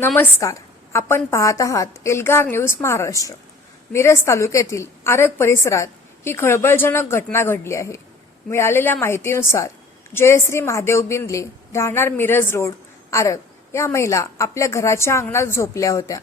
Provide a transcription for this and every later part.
नमस्कार. आपण पाहत आहात एल्गार न्यूज महाराष्ट्र. मिरज तालुक्यातील आरग परिसरात ही खळबळजनक घटना घडली आहे. मिळालेल्या माहितीनुसार जयश्री महादेव बिंदले राहणार मिरज रोड आरग या महिला आपल्या घराच्या अंगणात झोपल्या होत्या.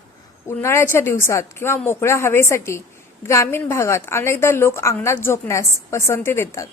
उन्हाळ्याच्या दिवसात किंवा मोकळ्या हवेसाठी ग्रामीण भागात अनेकदा लोक अंगणात झोपण्यास पसंती देतात.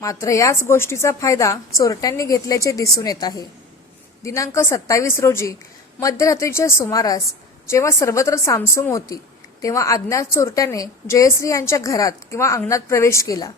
मात्र याच गोष्टीचा फायदा चोरट्यांनी घेतल्याचे दिसून येत आहे. दिनांक 27 रोजी मध्यरात्रीच्या सुमारास जेव्हा सर्वत्र सामसूम होती तेव्हा अज्ञात चोरट्याने जयश्री यांच्या घरात किंवा अंगणात प्रवेश केला.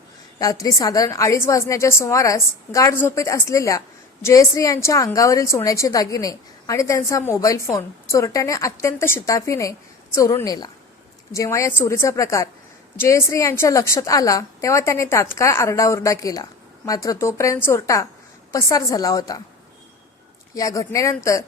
रात्री साधारण 2:30 वाजण्याच्या सुमारास गाढ झोपेत असलेल्या जयश्री यांच्या अंगावरील सोन्याचे दागिने आणि त्यांचा मोबाईल फोन चोरट्याने अत्यंत शिताफीने चोरून नेला. जेव्हा या चोरीचा प्रकार जयश्री यांच्या लक्षात आला तेव्हा त्याने तात्काळ आरडाओरडा केला. मात्र तोपर्यंत चोरटा पसार झाला होता. या घटनेनंतर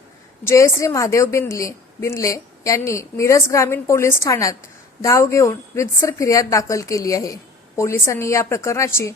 जयश्री महादेव बिंदले यांनी मिरज ग्रामीण पोलीस ठाण्यात धाव घेऊन रीतसर फिर्याद दाखल केली आहे. पोलिसांनी या प्रकरणाची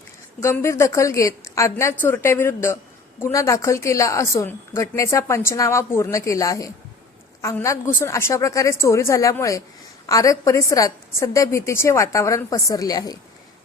गंभीर दखल घेत अज्ञात चोरट्याविरुद्ध गुन्हा दाखल केला असून घटनेचा पंचनामा पूर्ण केला आहे. अंगणात घुसून अशा प्रकारे चोरी झाल्यामुळे आरग परिसरात सध्या भीतीचे वातावरण पसरले आहे.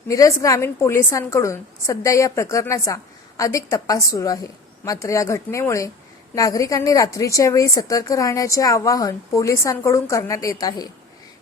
मिरज ग्रामीण पोलिसांकडून सध्या या प्रकरणाचा अधिक तपास सुरू आहे. मात्र या घटनेमुळे नागरिकांनी रात्रीच्या वेळी सतर्क राहण्याचे आवाहन पोलिसांकडून करण्यात येत आहे.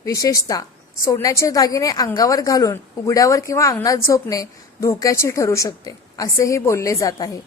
विशेषतः सोन्याचे दागिने अंगावर घालून उघड्यावर किंवा अंगणात झोपणे धोक्याचे ठरू शकते असेही बोलले जात आहे.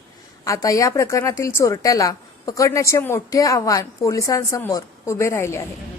आता या प्रकरणातील चोरट्याला पकडण्याचे मोठे आव्हान पोलिसांसमोर उभे राहिले आहे.